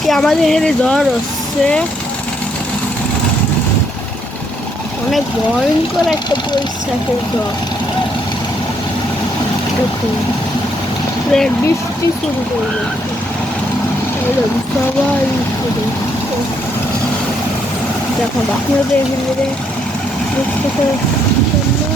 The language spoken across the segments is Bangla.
কি আমাদের এখানে জ্বর হচ্ছে, অনেক ভয়ঙ্কর একটা পরিস্থিতির জ্বর। দেখুন বৃষ্টি শুরু করবে, সবাই দেখো আপনাদের এখানে বুঝতে পারছেন না,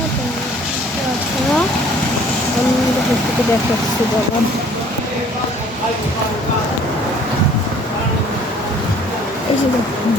তাছাড়া আমি দেখাচ্ছি বাবা। এই যে দেখুন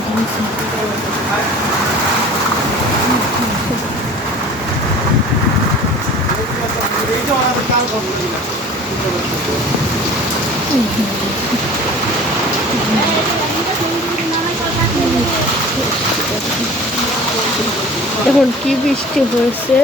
এখন কি বৃষ্টি হয়েছে,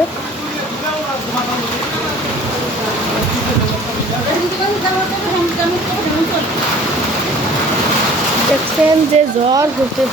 দেখছেন যে জ্বর হতে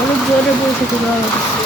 অনেক জোরে বলছে জ্বর হচ্ছে।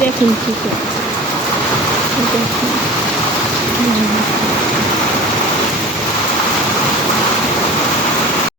দেখুন ঠিক আছে।